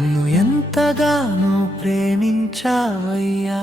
నన్ను ఎంతగానో ప్రేమించావయ్యా,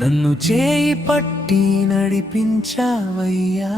నన్ను చేయి పట్టి నడిపించావయ్యా,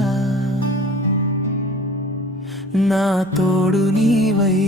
నా తోడు నీవై,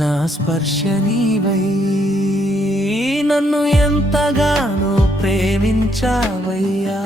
నా స్పర్శ నీవై, నన్ను ఎంతగానో ప్రేమించావయ్యా,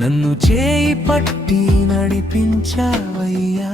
నన్ను చేయి పట్టి నడిపించావయ్యా,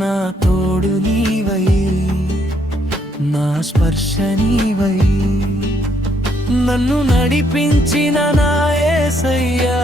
నా తోడు నీవై, నా స్పర్శ నీవై, నన్ను నడిపించిన నా యేసయ్యా,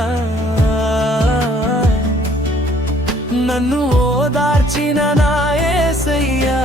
నన్ను ఓదార్చిన నా యేసయ్యా,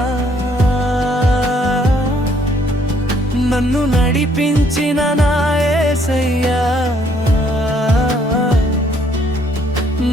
నన్ను నడిపించిన నా యేసయ్యా,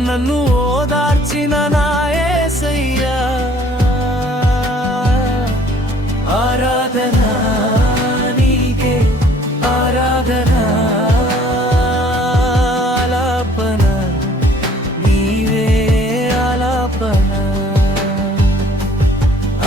నన్ను ఓదార్చిన నా యేసయ్యా, ఆరాధనా నీకే, ఆరాధనా ఆలాపన నీవే, ఆలాపన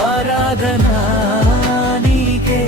ఆరాధనా నీకే,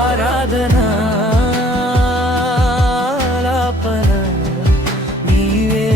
ఆరాధనా ఆలాపన నీవే,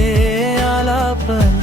ఆలాపన.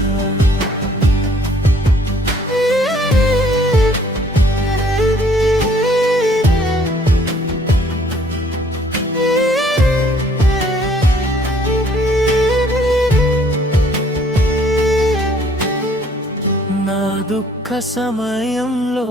నా దుఃఖ సమయంలో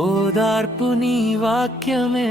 ఓదార్పు నీ వాక్యమే,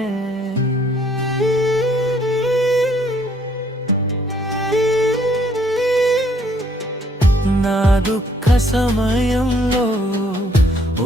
నా దుఃఖ సమయంలో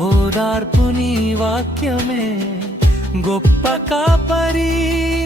ఓదార్పు నీ వాక్యమే, గొప్ప కాపరి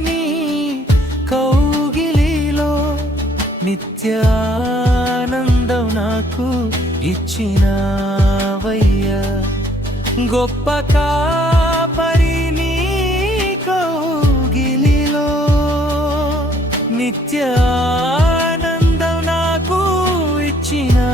నీ కౌగిలిలో నిత్యానందం నాకు ఇచ్చినావయ్యా, గొప్ప కాపరి నీ కౌగిలిలో నిత్యానందం నాకు ఇచ్చినావయ్యా,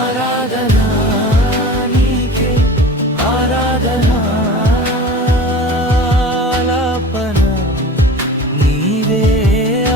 ఆరాధనా నీకే, ఆరాధనా ఆలాపన నీవే,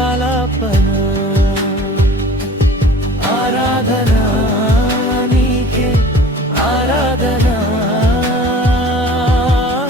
ఆలాపన ఆరాధనా నీకే, ఆరాధనా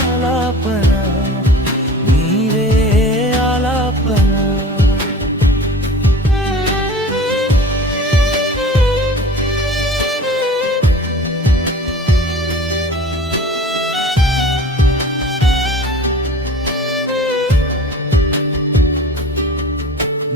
ఆలాపన నీవే, ఆలాపన.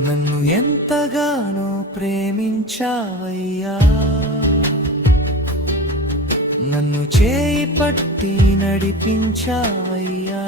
నన్ను ఎంతగానో ప్రేమించావయ్యా, నన్ను చేయి పట్టి నడిపించావయ్యా,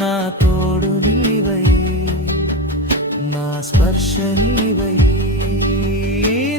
నా తోడు నీవై, నా స్పర్శ నీవై,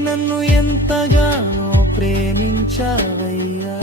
నన్ను ఎంతగానో ప్రేమించావయ్యా,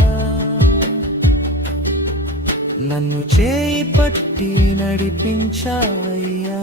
నన్ను చేయి పట్టి నడిపించావయ్యా,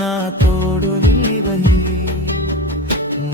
నా తోడు నీవై,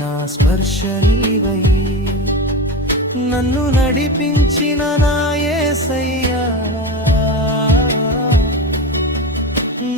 నా స్పర్శ నీవై, నన్ను నడిపించిన నా యేసయ్యా,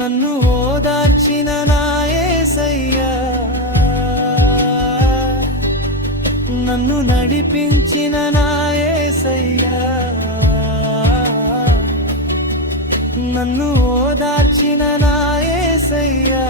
నన్ను ఓదార్చిన నా యేసయ్యా, నన్ను నడిపించిన నా యేసయ్యా, నన్ను ఓదార్చిన నా యేసయ్యా,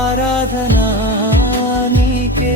ఆరాధనా నీకే,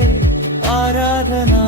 ఆరాధనా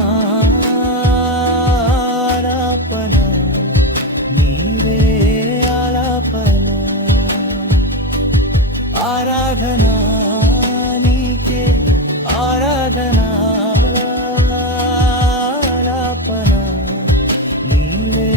ఆలాపన నీవే, ఆలాపన ఆరాధనా నీకే, ఆరాధనా ఆలాపన నీవే,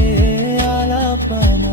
ఆలాపన.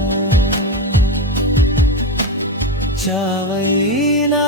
చావైనా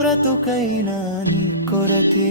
బ్రతుకైనా నీ కొరకే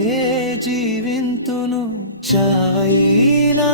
జీవింతును, చావైనా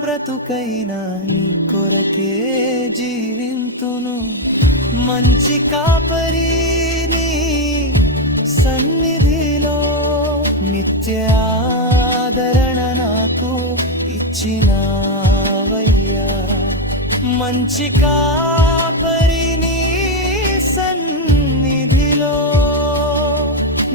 బ్రతుకైనా నీ కొరకే జీవింతును. మంచి కాపరి నీ సన్నిధిలో నిత్య ఆదరణ నాకు ఇచ్చినావయ్యా. మంచి కాపరి నీ సన్నిధిలో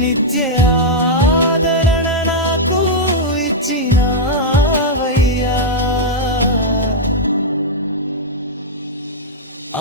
నిత్య ఆదరణ నాకు ఇచ్చినావయ్యా.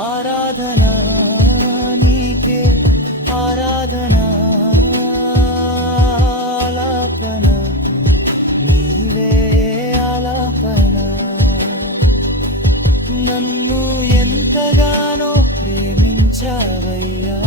ఆరాధనా నీకే, ఆరాధనా ఆలాపన నీవే ఆలాపన. నన్ను ఎంతగానో ప్రేమించావయ్యా,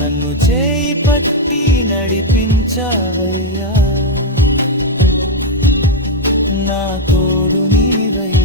నన్ను చేయి పట్టి నడిపించావయ్యా. నా తోడు నీవై,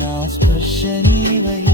నా స్పర్శ నీవై,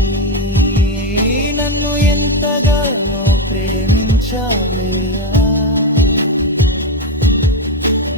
నన్ను ఎంతగానో ప్రేమించావయ్యా.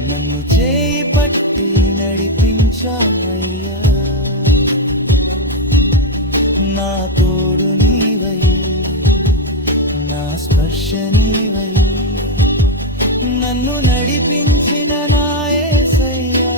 నన్ను చేయి పట్టి నడిపించావయ్యా. నా తోడు నీవై, నా స్పర్శ నీవై, నన్ను నడిపించిన నా యేసయ్యా.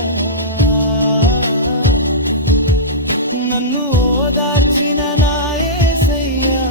నన్ను ఓదార్చిన నా యేసయ్యా.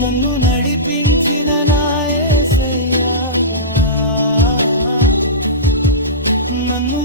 నన్ను నడిపించిన నా యేసయ్యా. నన్ను